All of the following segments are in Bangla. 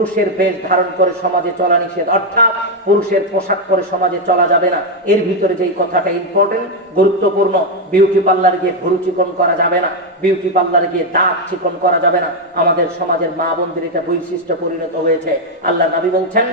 পুরুষের বেশ ধারণ করে সমাজে চলা নিষেধ, অর্থাৎ পুরুষের পোশাক পরে সমাজে চলা যাবে না। এর ভিতরে যেই কথাটা ইম্পর্টেন্ট, গুরুত্বপূর্ণ, বিউটি পার্লারে গিয়ে ভুরু চিকন করা যাবে না, বিউটি পার্লারে গিয়ে দাঁত চিকন করা যাবে না। আমাদের সমাজের মা বোনদের এটা বৈশিষ্ট্য পরিণত হয়েছে। আল্লাহ নবী বলছেন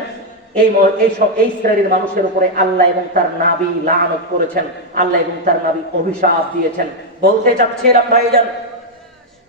এই শ্রেণীর মানুষের উপরে আল্লাহ এবং তার নবী লানত করেছেন, আল্লাহ এবং তার নবী অভিশাপ দিয়েছেন। বলতে চাচ্ছিলাম ভাইজান,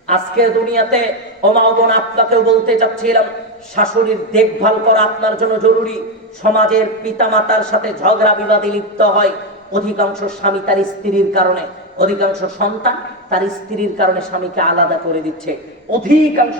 আজকের দুনিয়াতে ওমা বোন আপনাকেও বলতে চাচ্ছিলাম, শাশুড়ির দেখভাল করা আপনার জন্য জরুরি। সমাজের পিতামাতার সাথে ঝগড়া বিবাদে লিপ্ত হয় অধিকাংশ স্বামী তার স্ত্রীর কারণে, অধিকাংশ সন্তান তার স্ত্রীর কারণে স্বামীকে আলাদা করে দিচ্ছে। অধিকাংশ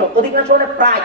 মানে প্রায়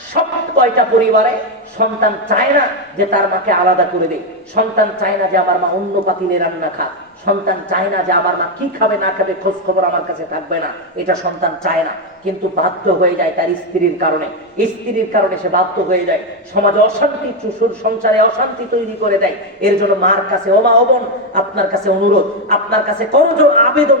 সব কয়টা পরিবারে সন্তান চায় না যে তার মাকে আলাদা করে দেয়, সন্তান চায় না যে আমার মা অন্য পাতিলে রান্না খাক, সন্তান চায় না যে আমার মা কি খাবে না খাবে খোঁজ খবর আমার কাছে থাকবে না, এটা সন্তান চায় না, কিন্তু বাধ্য হয়ে যায় তার স্ত্রীর কারণে। স্ত্রীর কারণে সে বাধ্য হয়ে যায়, সমাজে অশান্তি, চুষুর সংসারে অশান্তি তৈরি করে দেয়। এর জন্য মার কাছে, ও মা ও বোন, আপনার কাছে অনুরোধ, আপনার কাছে করজোড় আবেদন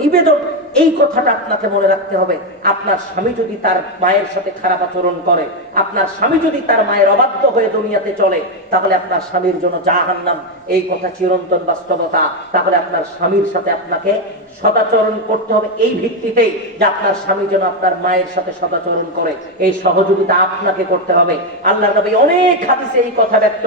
নিবেদন, এই কথাটা আপনাকে মনে রাখতে হবে। আপনার স্বামী যদি তার মায়ের সাথে খারাপ আচরণ করে, আপনার স্বামী যদি তার মায়ের অবাধ্য হয়ে দুনিয়াতে চলে, তাহলে আপনার স্বামীর জন্য জাহান্নাম, এই কথা চিরন্তন বাস্তবতা। তাহলে আপনার স্বামীর সাথে আপনাকে সদাচরণ করতে হবে এই ভিত্তিতেই যে আপনার স্বামী যেন আপনার মায়ের সাথে সদাচরণ করে, এই সহযোগিতা আপনাকে করতে হবে। আল্লাহর নবী অনেক হাদিসে এই কথা ব্যক্ত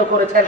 করেছেন।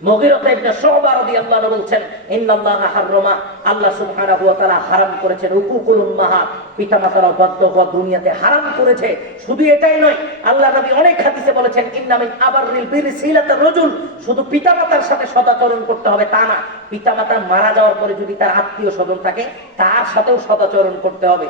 মুগীরা ইবনে শুবা রাদিয়াল্লাহু আনহু বলছেন, ইন্নাল্লাহা হাররামা, আল্লাহ সুবহানাহু ওয়া তাআলা হারাম করেছেন উকুকুল উম্মাহাত, পিতামাতার অবাধ্য হওয়া দুনিয়াতে হারাম করেছে। শুধু এটাই নয়, আল্লাহ নবী অনেক হাদিসে বলেছেন, ইন্না মিন আবাররিল বিররি সিলাতুর রাজুল, শুধু পিতামাতার সাথে সদাচরণ করতে হবে তা না, পিতামাতা মারা যাওয়ার পরে যদি তার আত্মীয় স্বজন থাকে তার সাথেও সদাচরণ করতে হবে।